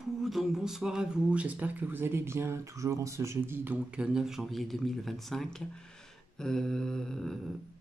coucou, donc bonsoir à vous, j'espère que vous allez bien, toujours en ce jeudi, donc 9 janvier 2025. Euh,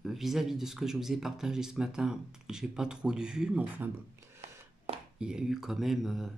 Vis-à-vis de ce que je vous ai partagé ce matin, j'ai pas trop de vues, mais enfin bon, il y a eu quand même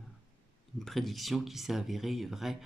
une prédiction qui s'est avérée vraie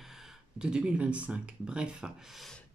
de 2025. Bref,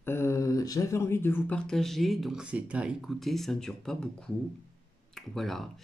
j'avais envie de vous partager, donc c'est à écouter, ça ne dure pas beaucoup, voilà.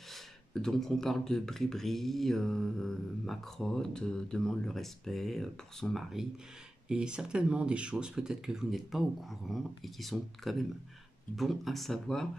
Donc on parle de Bribri, Macrotte demande le respect pour son mari, et certainement des choses peut-être que vous n'êtes pas au courant et qui sont quand même bons à savoir,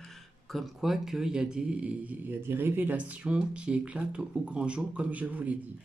comme quoi il y a des révélations qui éclatent au grand jour, comme je vous l'ai dit.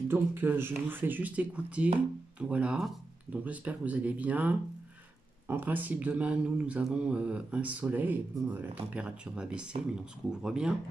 Donc je vous fais juste écouter, voilà, donc j'espère que vous allez bien. En principe, demain, nous avons un soleil. Bon, la température va baisser, mais on se couvre bien.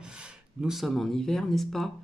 Nous sommes en hiver, n'est-ce pas?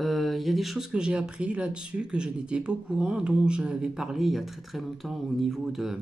Il y a des choses que j'ai appris là-dessus, que je n'étais pas au courant, dont j'avais parlé il y a très très longtemps au niveau de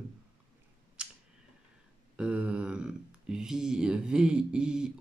euh, VIOLS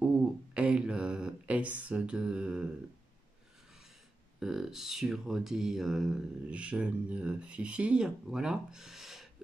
sur des jeunes filles, voilà.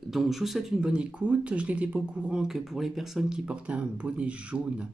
Donc je vous souhaite une bonne écoute. Je n'étais pas au courant que pour les personnes qui portaient un bonnet jaune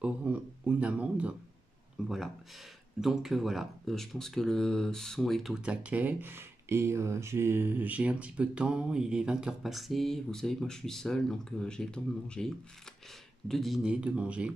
auront une amende, voilà. Donc voilà, je pense que le son est au taquet et j'ai un petit peu de temps, il est 20 heures passées, vous savez, moi je suis seule, donc j'ai le temps de manger, de dîner, de manger.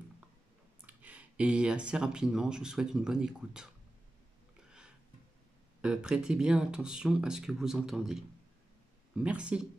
Et assez rapidement, je vous souhaite une bonne écoute. Prêtez bien attention à ce que vous entendez. Merci.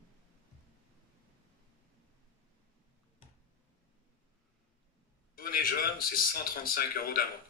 Bonnet jaune, c'est 135 euros d'amende.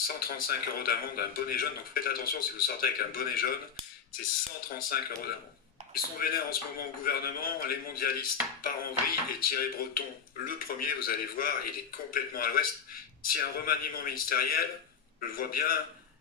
135 euros d'amende, un bonnet jaune, donc faites attention si vous sortez avec un bonnet jaune, c'est 135 euros d'amende. Ils sont vénères en ce moment au gouvernement, les mondialistes partent en vrille et Thierry Breton, le premier, vous allez voir, il est complètement à l'ouest. S'il y a un remaniement ministériel, je le vois bien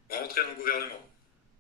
rentrer dans le gouvernement.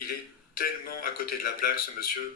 Il est tellement à côté de la plaque, ce monsieur.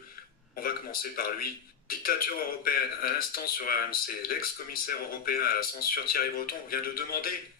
On va commencer par lui. Dictature européenne, à l'instant sur RMC, l'ex-commissaire européen à la censure Thierry Breton vient de demander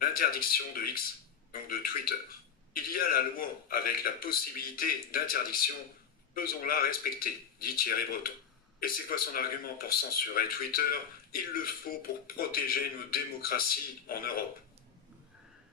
l'interdiction de X, donc de Twitter. Il y a la loi avec la possibilité d'interdiction, faisons-la respecter, dit Thierry Breton. Et c'est quoi son argument pour censurer Twitter? Il le faut pour protéger nos démocraties en Europe.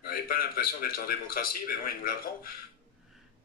Vous n'avez pas l'impression d'être en démocratie, mais bon, il nous l'apprend.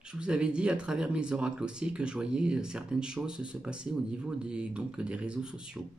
Je vous avais dit à travers mes oracles aussi que je voyais certaines choses se passer au niveau donc, des réseaux sociaux.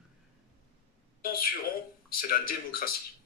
Censurons, c'est la démocratie.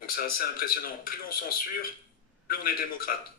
Donc c'est assez impressionnant. Plus on censure, plus on est démocrate.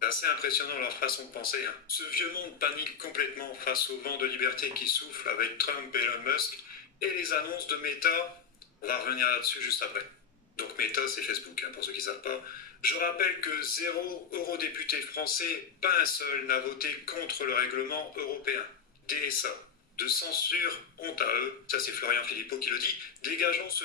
C'est assez impressionnant leur façon de penser. Ce vieux monde panique complètement face au vent de liberté qui souffle avec Trump et Elon Musk et les annonces de Meta. On va revenir là-dessus juste après. Donc Meta, c'est Facebook, pour ceux qui ne savent pas. Je rappelle que 0 eurodéputé français, pas un seul, n'a voté contre le règlement européen. DSA. De censure, honte à eux. Ça, c'est Florian Philippot qui le dit. Dégageons ce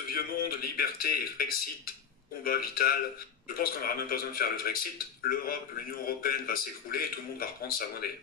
vieux monde, liberté et Frexit. Combat vital. Je pense qu'on n'aura même pas besoin de faire le Frexit. L'Europe, l'Union Européenne va s'écrouler et tout le monde va reprendre sa monnaie.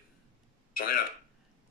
J'en ai là.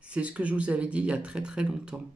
C'est ce que je vous avais dit il y a très très longtemps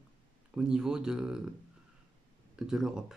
au niveau de l'Europe.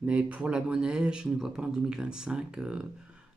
Mais pour la monnaie, je ne vois pas en 2025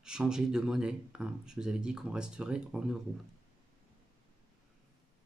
changer de monnaie, hein. Je vous avais dit qu'on resterait en euros.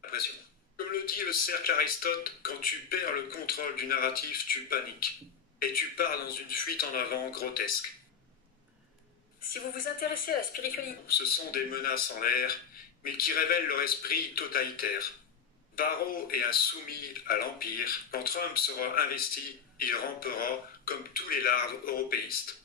Impressionnant. Comme le dit le cercle Aristote, quand tu perds le contrôle du narratif, tu paniques. Et tu pars dans une fuite en avant grotesque. Si vous vous intéressez à la spiritualité, Ce sont des menaces en l'air, mais qui révèlent leur esprit totalitaire. Barreau est un soumis à l'Empire. Quand Trump sera investi, il rampera comme tous les larves européistes.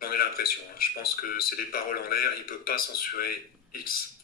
J'en ai l'impression. Je pense que c'est des paroles en l'air. Il ne peut pas censurer X.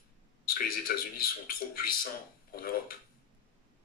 Parce que les États-Unis sont trop puissants en Europe.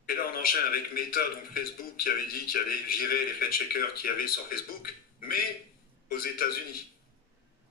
Et là, on enchaîne avec Meta, donc Facebook, qui avait dit qu'il allait virer les fact-checkers qu'il y avait sur Facebook, mais aux États-Unis,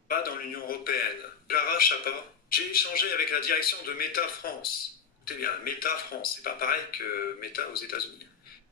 pas dans l'Union européenne. Clara Chapa, j'ai échangé avec la direction de Meta France. Écoutez bien, Meta France, c'est pas pareil que Meta aux États-Unis.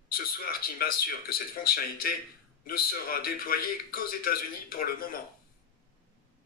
Ce soir, qui m'assure que cette fonctionnalité ne sera déployée qu'aux États-Unis pour le moment.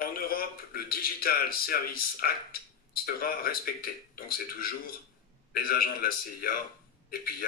En Europe, le Digital Service Act sera respecté. Donc c'est toujours les agents de la CIA, les PI,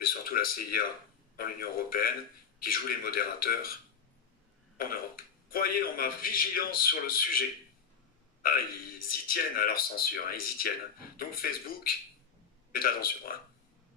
et surtout la CIA dans l'Union européenne, qui jouent les modérateurs en Europe. Croyez en ma vigilance sur le sujet. Ah, ils y tiennent à leur censure, hein, ils y tiennent. Donc Facebook, faites attention. Hein.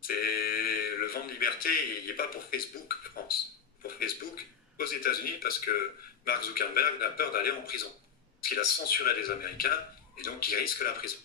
C'est le vent de liberté, il n'est pas pour Facebook France. Pour Facebook aux États-Unis parce que Mark Zuckerberg a peur d'aller en prison. Parce qu'il a censuré les Américains et donc il risque la prison.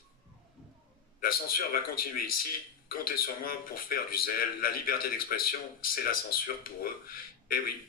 La censure va continuer ici. Comptez sur moi pour faire du zèle. La liberté d'expression, c'est la censure pour eux. Et oui,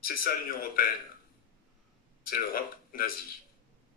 c'est ça l'Union européenne. C'est l'Europe nazie.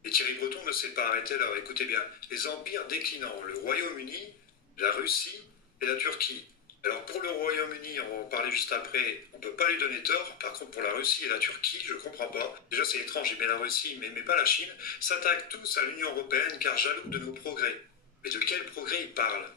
Et Thierry Breton ne s'est pas arrêté là. Écoutez bien, les empires déclinants, le Royaume-Uni, la Russie et la Turquie. Alors pour le Royaume-Uni, on va en parler juste après, on ne peut pas lui donner tort. Par contre pour la Russie et la Turquie, je ne comprends pas. Déjà c'est étrange, il met la Russie, mais pas la Chine. S'attaquent tous à l'Union européenne car jaloux de nos progrès. Mais de quel progrès ils parlent?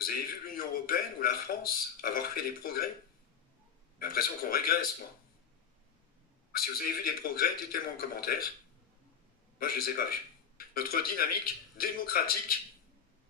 Vous avez vu l'Union européenne ou la France avoir fait des progrès? J'ai l'impression qu'on régresse, moi. Si vous avez vu des progrès, dites-les-moi en commentaire. Moi, je ne les ai pas vus. Notre dynamique démocratique,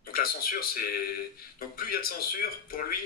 donc la censure, c'est... Donc plus il y a de censure, pour lui,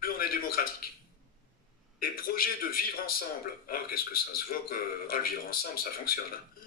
plus on est démocratique. Et projet de vivre ensemble. Oh, qu'est-ce que ça se voit que... Oh, le vivre ensemble, ça fonctionne. Hein.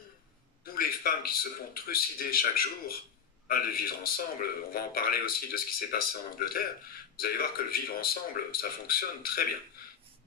Tous les femmes qui se font trucider chaque jour, le vivre ensemble, on va en parler aussi de ce qui s'est passé en Angleterre. Vous allez voir que le vivre ensemble, ça fonctionne très bien.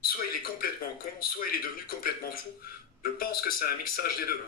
Soit il est complètement con, soit il est devenu complètement fou. Je pense que c'est un mixage des deux.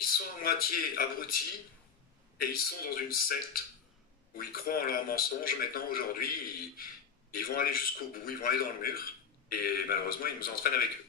Ils sont à moitié abrutis et ils sont dans une secte où ils croient en leurs mensonges. Maintenant, aujourd'hui, ils vont aller jusqu'au bout, ils vont aller dans le mur. Et malheureusement, ils nous entraînent avec eux.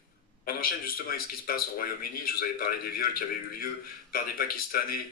On enchaîne justement avec ce qui se passe au Royaume-Uni. Je vous avais parlé des viols qui avaient eu lieu par des Pakistanais.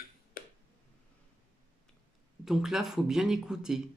Donc là, faut bien écouter.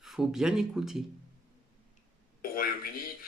Faut bien écouter. Au Royaume-Uni,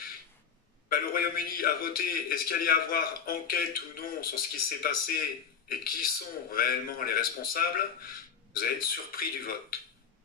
le Royaume-Uni a voté. Est-ce qu'il allait y avoir enquête ou non sur ce qui s'est passé et qui sont réellement les responsables? Vous allez être surpris du vote.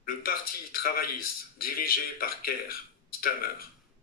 Le parti travailliste, dirigé par Keir Starmer,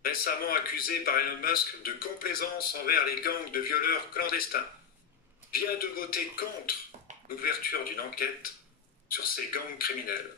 récemment accusé par Elon Musk de complaisance envers les gangs de violeurs clandestins, vient de voter contre l'ouverture d'une enquête sur ces gangs criminels.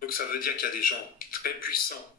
Donc ça veut dire qu'il y a des gens très puissants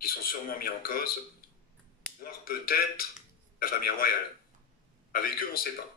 qui sont sûrement mis en cause, voire peut-être la famille royale. Avec eux, on ne sait pas.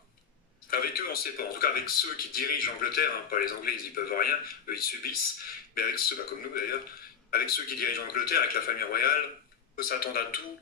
Avec eux, on ne sait pas. En tout cas, avec ceux qui dirigent l'Angleterre, hein, pas les Anglais, ils n'y peuvent rien, eux, ils subissent. Mais avec ceux, comme nous d'ailleurs, avec ceux qui dirigent l'Angleterre, avec la famille royale, il faut s'attendre à tout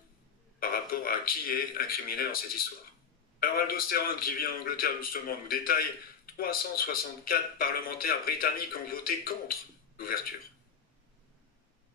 par rapport à qui est incriminé dans cette histoire. Alors, Aldostérone, qui vient en Angleterre, justement, nous détaille 364 parlementaires britanniques ont voté contre l'ouverture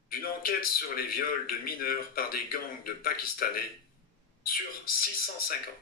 d'une enquête sur les viols de mineurs par des gangs de Pakistanais sur 650.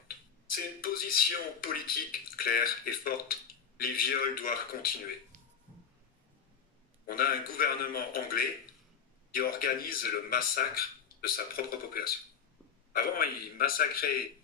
C'est une position politique claire et forte. Les viols doivent continuer. On a un gouvernement anglais qui organise le massacre de sa propre population. Avant, il massacrait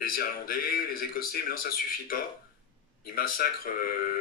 les Irlandais, les Écossais, mais non, ça ne suffit pas. Ils massacrent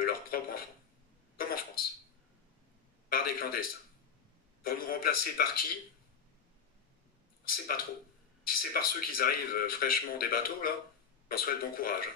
leurs propres enfants, comme en France, par des clandestins. Pour nous remplacer par qui? On ne sait pas trop. Si c'est par ceux qui arrivent fraîchement des bateaux, là, on souhaite bon courage.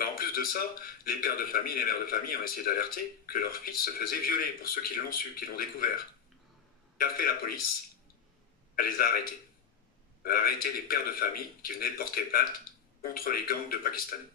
En plus de ça, les pères de famille et les mères de famille ont essayé d'alerter que leur fils se faisait violer, pour ceux qui l'ont su, qui l'ont découvert. Qu'a fait la police? Elle les a arrêtés. Elle a arrêté les pères de famille qui venaient porter plainte contre les gangs de Pakistanais.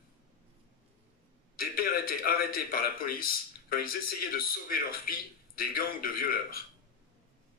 Des pères étaient arrêtés par la police quand ils essayaient de sauver leurs filles des gangs de violeurs.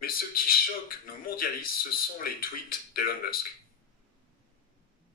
Mais ce qui choque nos mondialistes, ce sont les tweets d'Elon Musk.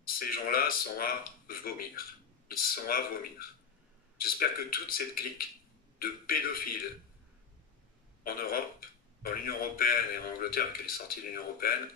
Ces gens-là sont à vomir. Ils sont à vomir. J'espère que toute cette clique de pédophiles en Europe, dans l'Union européenne et en Angleterre, qu'elle est sortie de l'Union européenne,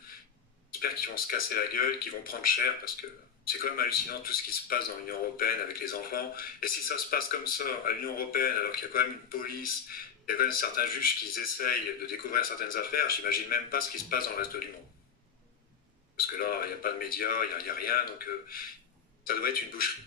j'espère qu'ils vont se casser la gueule, qu'ils vont prendre cher, parce que c'est quand même hallucinant tout ce qui se passe dans l'Union européenne avec les enfants. Et si ça se passe comme ça à l'Union européenne, alors qu'il y a quand même une police, il y a quand même certains juges qui essayent de découvrir certaines affaires, j'imagine même pas ce qui se passe dans le reste du monde. Parce que là, il n'y a pas de médias, il n'y a rien, donc ça doit être une boucherie.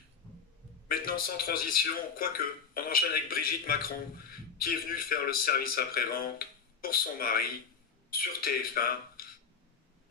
Maintenant, sans transition, quoique, on enchaîne avec Brigitte Macron, qui est venue faire le service après-vente pour son mari sur TF1.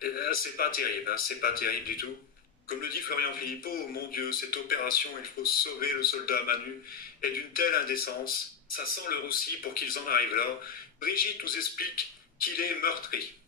Et là, c'est pas terrible, hein, c'est pas terrible du tout. Comme le dit Florian Philippot, mon Dieu, cette opération, il faut sauver le soldat Manu, est d'une telle indécence. Ça sent le roussi pour qu'ils en arrivent là. Brigitte nous explique qu'il est meurtri.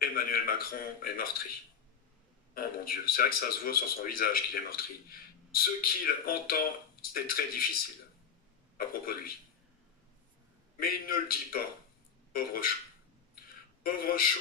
Emmanuel Macron est meurtri. Oh mon Dieu, c'est vrai que ça se voit sur son visage qu'il est meurtri. Ce qu'il entend, C'est très difficile à propos de lui. Mais il ne le dit pas, pauvre chou. Pauvre chou.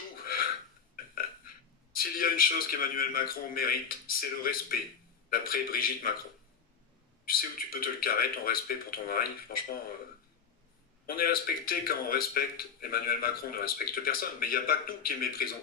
S'il y a une chose qu'Emmanuel Macron mérite, c'est le respect, d'après Brigitte Macron. Tu sais où tu peux te le carrer, ton respect pour ton mari, franchement... On est respecté quand on respecte. Emmanuel Macron ne respecte personne, mais il n'y a pas que nous qui le méprisons.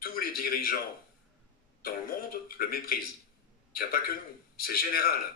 Tous les dirigeants dans le monde le méprisent. Il n'y a pas que nous, c'est général.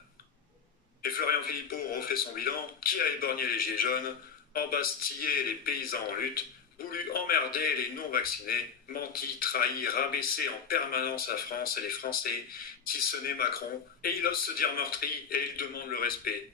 Et Florian Philippot refait son bilan, qui a éborgné les gilets jaunes, embastillé les paysans en lutte, voulu emmerder les non-vaccinés, menti, trahi, rabaissé en permanence la France et les Français, si ce n'est Macron, et il ose se dire meurtri et il demande le respect.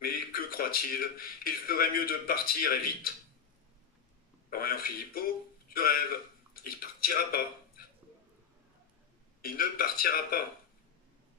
Mais que croit-il? Il ferait mieux de partir et vite. Florian Philippot, tu rêves, il partira pas. Il ne partira pas.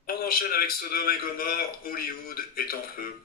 On enchaîne avec Sodome et Gomorrhe, Hollywood est en feu.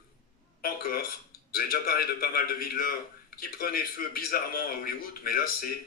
Encore, vous avez déjà parlé de pas mal de villas qui prenaient feu bizarrement à Hollywood, mais là c'est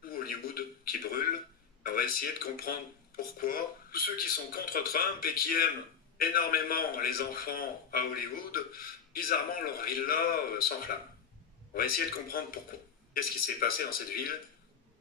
tout Hollywood qui brûle. On va essayer de comprendre pourquoi. Tous ceux qui sont contre Trump et qui aiment énormément les enfants à Hollywood, bizarrement leur villa s'enflamme. On va essayer de comprendre pourquoi. Qu'est-ce qui s'est passé dans cette ville?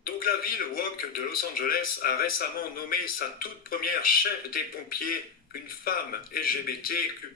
Donc la ville woke de Los Angeles a récemment nommé sa toute première chef des pompiers une femme LGBTQ+.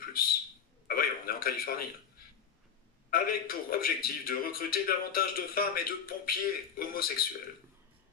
Ah oui, on est en Californie. Avec pour objectif de recruter davantage de femmes et de pompiers homosexuels.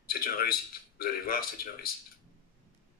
C'est une réussite. Vous allez voir, c'est une réussite.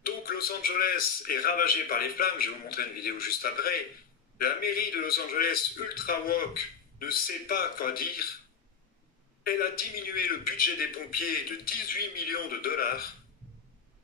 Donc Los Angeles est ravagé par les flammes, je vais vous montrer une vidéo juste après. La mairie de Los Angeles, ultra woke, ne sait pas quoi dire. Elle a diminué le budget des pompiers de 18 millions de dollars,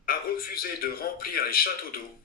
a refusé de remplir les châteaux d'eau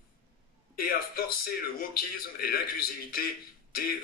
et a forcé le wokisme et l'inclusivité DEI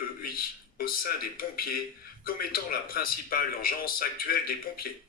au sein des pompiers comme étant la principale urgence actuelle des pompiers.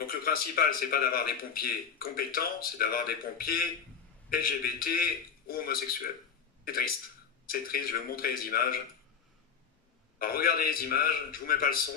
Donc le principal, c'est pas d'avoir des pompiers compétents, c'est d'avoir des pompiers LGBT ou homosexuels. C'est triste. C'est triste, je vais vous montrer les images. Alors regardez les images, je vous mets pas le son,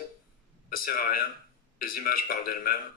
ça sert à rien. Les images parlent d'elles-mêmes.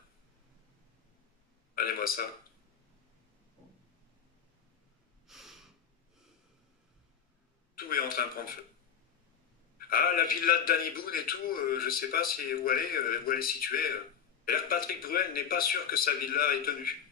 Regardez-moi ça. Tout est en train de prendre feu. Ah, la villa de Danny Boone et tout, je sais pas où elle est située. D'ailleurs, Patrick Bruel n'est pas sûr que sa villa est tenue.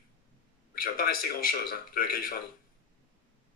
Donc il va pas rester grand-chose de la Californie.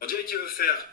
On dirait qu'il veut faire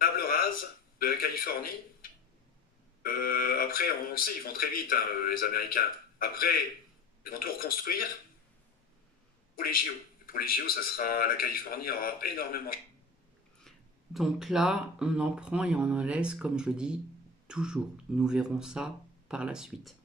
table rase de la Californie. Après, on le sait, ils vont très vite, les Américains. Après, ils vont tout reconstruire pour les JO. Et pour les JO, ça sera, la Californie aura énormément. Donc là, on en prend et on en laisse, comme je le dis, toujours. Nous verrons ça par la suite.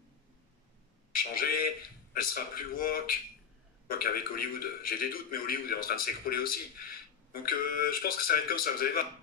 Changer, elle sera plus woke. Quoi qu'avec Hollywood, j'ai des doutes, mais Hollywood est en train de s'écrouler aussi. Donc je pense que ça va être comme ça, vous allez voir.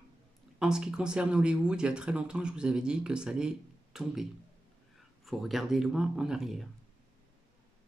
En ce qui concerne Hollywood, il y a très longtemps, je vous avais dit que ça allait tomber. Il faut regarder loin en arrière.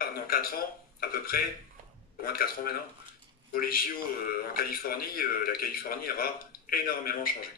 Dans 4 ans, à peu près, moins de 4 ans maintenant, pour les JO en Californie, la Californie aura énormément changé.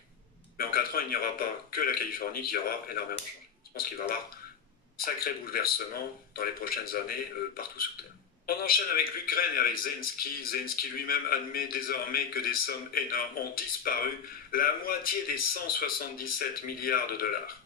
Mais en 4 ans, il n'y aura pas que la Californie qui aura énormément changé. Je pense qu'il va y avoir un sacré bouleversement dans les prochaines années partout sur Terre. On enchaîne avec l'Ukraine et avec Zelensky. Zelensky lui-même admet désormais que des sommes énormes ont disparu, la moitié des 177 milliards de dollars.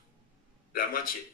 La moitié.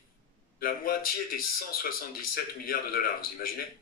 La moitié des 177 milliards de dollars, vous imaginez?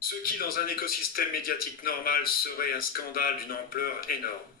Ce qui, dans un écosystème médiatique normal, serait un scandale d'une ampleur énorme.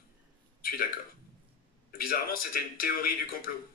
Je suis d'accord. Bizarrement, c'était une théorie du complot.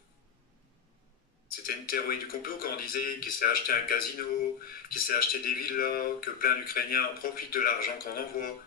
C'était une théorie du complot quand on disait qu'il s'est acheté un casino, qu'il s'est acheté des villas, que plein d'Ukrainiens en profitent de l'argent qu'on envoie.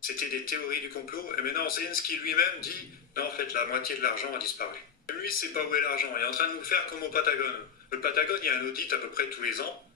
C'était des théories du complot. Et maintenant, Zelensky lui-même dit « Non, en fait, la moitié de l'argent a disparu ». Lui, il ne sait pas où est l'argent. Il est en train de nous faire comme au Patagone. Le Patagone, il y a un audit à peu près tous les ans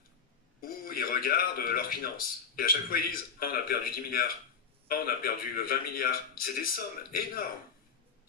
où ils regardent leurs finances. Et à chaque fois, ils disent « On a perdu 10 milliards. On a perdu 20 milliards. » C'est des sommes énormes.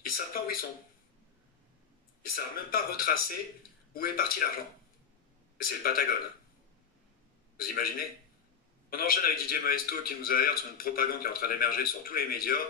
Ils ne savent pas où ils sont. Ils ne savent même pas retracer où est parti l'argent. Et c'est le Patagone. Vous imaginez? On enchaîne avec Didier Maesto qui nous alerte sur une propagande qui est en train d'émerger sur tous les médias.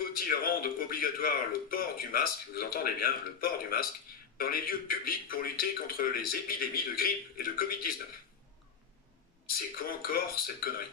Faut-il rendre obligatoire le port du masque, vous entendez bien, le port du masque, dans les lieux publics pour lutter contre les épidémies de grippe et de Covid-19? C'est quoi encore cette connerie?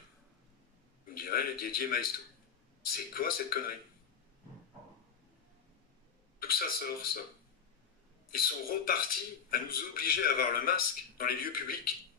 Vous me direz Didier Maesto. C'est quoi cette connerie? D'où ça sort, ça? ils sont repartis à nous obliger à avoir le masque dans les lieux publics.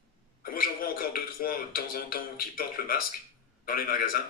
Moi, j'en vois encore 2-3 de temps en temps qui portent le masque dans les magasins.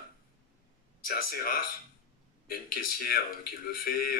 C'est assez rare. Il y a une caissière qui le fait.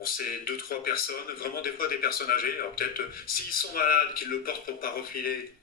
On sait 2-3 personnes, vraiment des fois des personnes âgées. Alors peut-être s'ils sont malades, qu'ils le portent pour ne pas refiler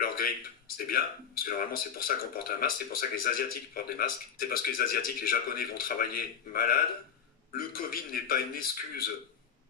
leur grippe, c'est bien. Parce que normalement, c'est pour ça qu'on porte un masque. C'est pour ça que les Asiatiques portent des masques. C'est parce que les Asiatiques, les Japonais vont travailler malades. Le Covid n'est pas une excuse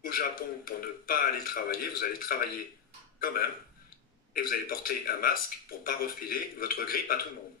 au Japon pour ne pas aller travailler. Vous allez travailler quand même. Et vous allez porter un masque pour ne pas refiler votre grippe à tout le monde.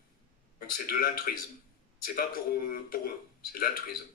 Donc c'est de l'altruisme. C'est pas pour eux, c'est de l'altruisme.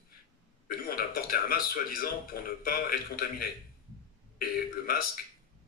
Et nous, on a porté un masque soi-disant pour ne pas être contaminé. Et le masque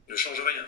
ne change rien.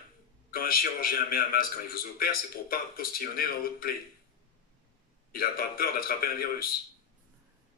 Quand un chirurgien met un masque quand il vous opère, c'est pour ne pas postillonner dans votre plaie. Il n'a pas peur d'attraper un virus.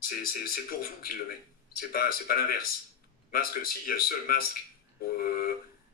C'est pour vous qu'il le met. C'est pas l'inverse. Masque, si, il y a le seul masque pour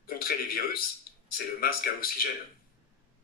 contrer les virus, c'est le masque à oxygène.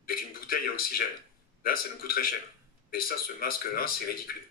Avec une bouteille à oxygène. Là, ça nous coûte très cher. Et ça, ce masque-là, c'est ridicule.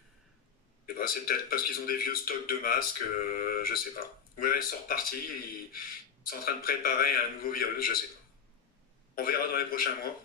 Et ben, c'est peut-être parce qu'ils ont des vieux stocks de masques, je sais pas. Ouais, ils sont repartis, ils sont en train de préparer un nouveau virus, je sais pas. On verra dans les prochains mois.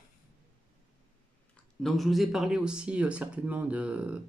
Donc je vous ai parlé aussi certainement de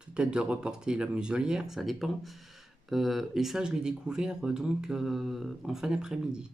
peut-être de reporter la muselière, ça dépend. Et ça, je l'ai découvert donc en fin d'après-midi.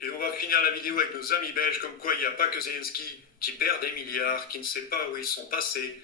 Et on va finir la vidéo avec nos amis belges, comme quoi il n'y a pas que Zelensky qui perd des milliards, qui ne sait pas où ils sont passés.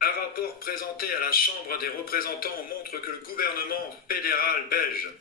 Un rapport présenté à la Chambre des représentants montre que le gouvernement fédéral belge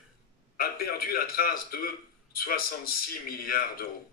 a perdu la trace de 66 milliards d'euros.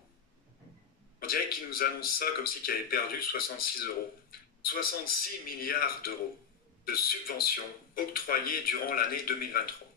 On dirait qu'il nous annonce ça comme si qu'il avait perdu 66 euros. 66 milliards d'euros de subventions octroyées durant l'année 2023.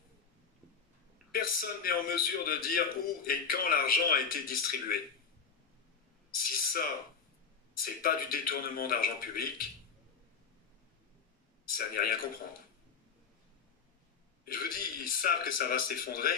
Personne n'est en mesure de dire où et quand l'argent a été distribué. Si ça, c'est pas du détournement d'argent public, ça n'est rien comprendre. Et je vous dis, ils savent que ça va s'effondrer,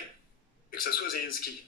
et que ça soit Zelensky,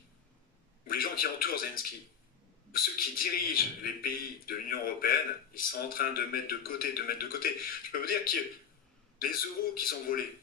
ou les gens qui entourent Zelensky, ou ceux qui dirigent les pays de l'Union européenne, ils sont en train de mettre de côté. Je peux vous dire que les euros qu'ils ont volés,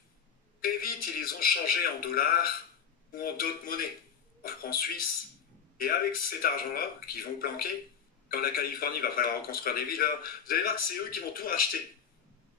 très vite, ils les ont changés en dollars ou en d'autres monnaies, en francs suisses. Et avec cet argent-là qu'ils vont planquer, quand la Californie va falloir reconstruire des villas, vous allez voir que c'est eux qui vont tout racheter.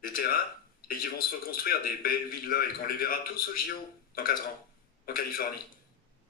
Des terrains, et qui vont se reconstruire des belles villas, et qu'on les verra tous au JO dans 4 ans, en Californie,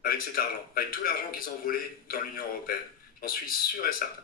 avec cet argent, avec tout l'argent qu'ils ont volé dans l'Union européenne. J'en suis sûr et certain.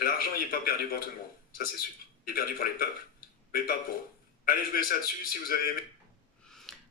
L'argent, il n'est pas perdu pour tout le monde, ça c'est sûr. Il est perdu pour les peuples, mais pas pour eux. Allez, je vous laisse là-dessus, si vous avez aimé.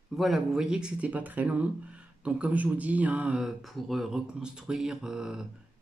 Voilà, vous voyez que c'était pas très long. Donc comme je vous dis, hein, pour reconstruire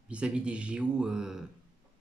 vis-à-vis des JO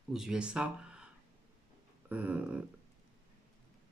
aux USA,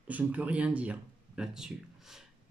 je ne peux rien dire là-dessus.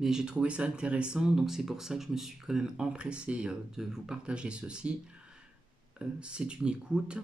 Mais j'ai trouvé ça intéressant, donc c'est pour ça que je me suis quand même empressée de vous partager ceci. C'est une écoute,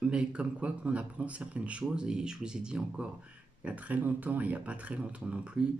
mais comme quoi qu'on apprend certaines choses, et je vous ai dit encore il y a très longtemps, et il n'y a pas très longtemps non plus,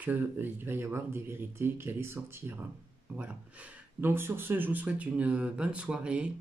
qu'il va y avoir des vérités qui allaient sortir. Voilà. Donc sur ce, je vous souhaite une bonne soirée,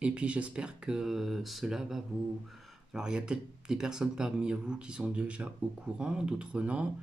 et puis j'espère que cela va vous... Alors il y a peut-être des personnes parmi vous qui sont déjà au courant, d'autres non.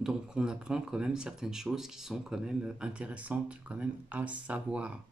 Donc on apprend quand même certaines choses qui sont quand même intéressantes quand même à savoir.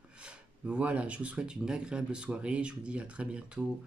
Voilà, je vous souhaite une agréable soirée, je vous dis à très bientôt.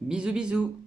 Bisous bisous.